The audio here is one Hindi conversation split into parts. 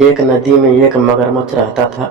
एक नदी में एक मगरमच्छ रहता था।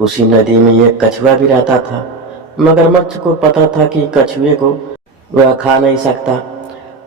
उसी नदी में एक कछुआ भी रहता था। मगरमच्छ को पता था कि कछुए को वह खा नहीं सकता,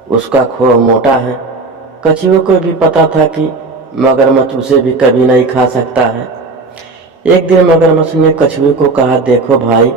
उसका खोह मोटा है। कछुए को भी पता था कि मगरमच्छ उसे भी कभी नहीं खा सकता है। एक दिन मगरमच्छ ने कछुए को कहा, देखो भाई,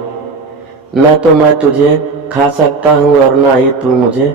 न तो मैं तुझे खा सकता हूँ और ना ही तू मुझे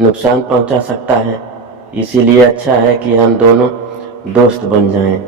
नुकसान पहुँचा सकता है, इसीलिए अच्छा है कि हम दोनों दोस्त बन जाएं।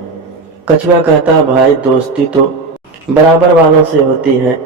कछुआ कहता, भाई दोस्ती तो बराबर वालों से होती है,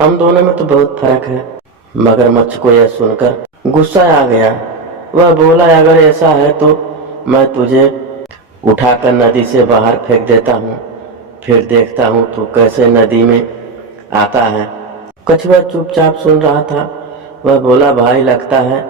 हम दोनों में तो बहुत फर्क है। मगरमच्छ को यह सुनकर गुस्सा आ गया। वह बोला, अगर ऐसा है तो मैं तुझे उठाकर नदी से बाहर फेंक देता हूँ, फिर देखता हूँ तू कैसे नदी में आता है। कछुआ चुपचाप सुन रहा था। वह बोला, भाई लगता है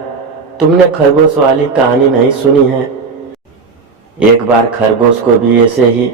तुमने खरगोश वाली कहानी नहीं सुनी है। एक बार खरगोश को भी ऐसे ही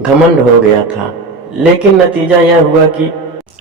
घमंड हो गया था, लेकिन नतीजा यह हुआ कि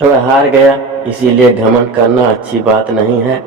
वह हार गया। इसीलिए घमंड करना अच्छी बात नहीं है।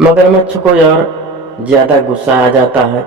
मगरमच्छ को और ज्यादा गुस्सा आ जाता है।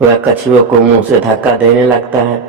वह कछुए को मुंह से धक्का देने लगता है।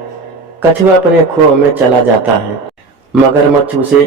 कछुआ अपने खोह में चला जाता है। मगरमच्छ उसे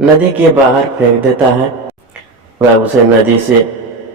नदी के बाहर फेंक देता है। वह उसे नदी से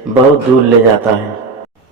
बहुत दूर ले जाता है।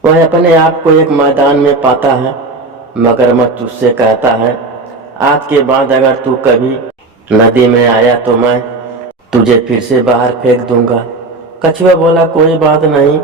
वह अपने आप को एक मैदान में पाता है। मगरमच्छ उससे कहता है, आज के बाद अगर तू कभी नदी में आया तो मैं तुझे फिर से बाहर फेंक दूंगा। कछुआ बोला, कोई बात नहीं,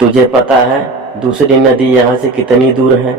तुझे पता है दूसरी नदी यहाँ से कितनी दूर है।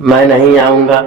मैं नहीं आऊंगा,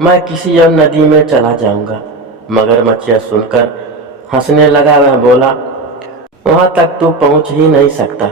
मैं किसी और नदी में चला जाऊंगा। मगरमच्छ यह सुनकर हंसने लगा। वह बोला, वहां तक तू पहुंच ही नहीं सकता,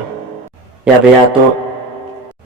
या तो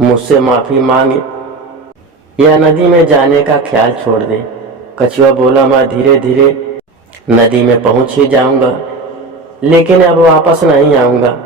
मुझसे माफी मांगे या नदी में जाने का ख्याल छोड़ दे। कछुआ बोला, मैं धीरे धीरे नदी में पहुंच ही जाऊंगा, लेकिन अब वापस नहीं आऊंगा।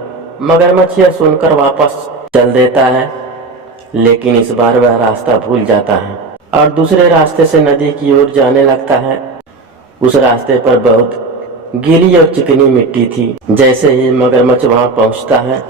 मगरमच्छ यह सुनकर वापस चल देता है, लेकिन इस बार वह रास्ता भूल जाता है और दूसरे रास्ते से नदी की ओर जाने लगता है। उस रास्ते पर बहुत गीली और चिकनी मिट्टी थी। जैसे ही मगरमच्छ वहां पहुंचता है,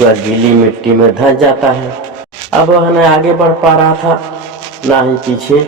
वह गीली मिट्टी में धंस जाता है। अब वह न आगे बढ़ पा रहा था, ना ही पीछे।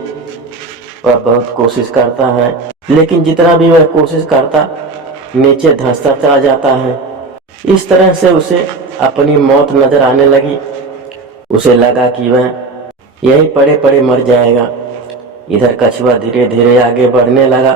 वह बहुत कोशिश करता है, लेकिन जितना भी वह कोशिश करता, नीचे धंसता चला जाता है। इस तरह से उसे अपनी मौत नजर आने लगी। उसे लगा कि वह यहीं पड़े पड़े मर जाएगा। इधर कछुआ धीरे धीरे आगे बढ़ने लगा।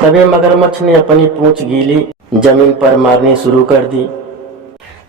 तभी मगरमच्छ ने अपनी पूंछ गीली जमीन पर मारनी शुरू कर दी,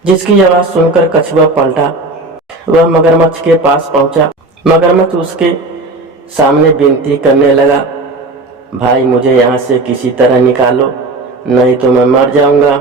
जिसकी आवाज सुनकर कछुआ पलटा। वह मगरमच्छ के पास पहुंचा। मगरमच्छ उसके सामने विनती करने लगा, भाई मुझे यहाँ से किसी तरह निकालो, नहीं तो मैं मर जाऊंगा।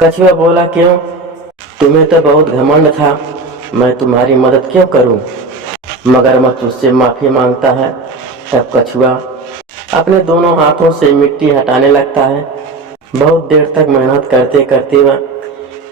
कछुआ बोला, क्यों, तुम्हें तो बहुत घमंड था, मैं तुम्हारी मदद क्यों करूं। मगरमच्छ उससे माफी मांगता है। तब कछुआ अपने दोनों हाथों से मिट्टी हटाने लगता है। बहुत देर तक मेहनत करते करते वह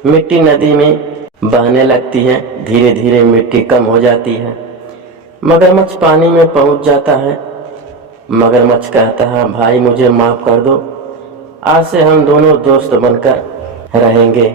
मिट्टी नदी में बहने लगती है। धीरे धीरे मिट्टी कम हो जाती है। मगरमच्छ पानी में पहुंच जाता है। मगरमच्छ कहता है, भाई मुझे माफ कर दो, आज से हम दोनों दोस्त बनकर रहेंगे।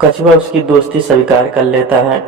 कछुआ उसकी दोस्ती स्वीकार कर लेता है।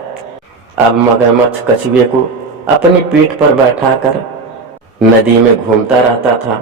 अब मगरमच्छ कछुए को अपनी पीठ पर बैठाकर नदी में घूमता रहता था।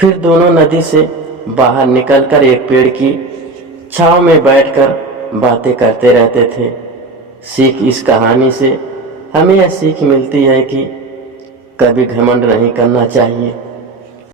फिर दोनों नदी से बाहर निकलकर एक पेड़ की छांव में बैठकर बातें करते रहते थे। सीख इस कहानी से हमें यह सीख मिलती है कि कभी घमंड नहीं करना चाहिए।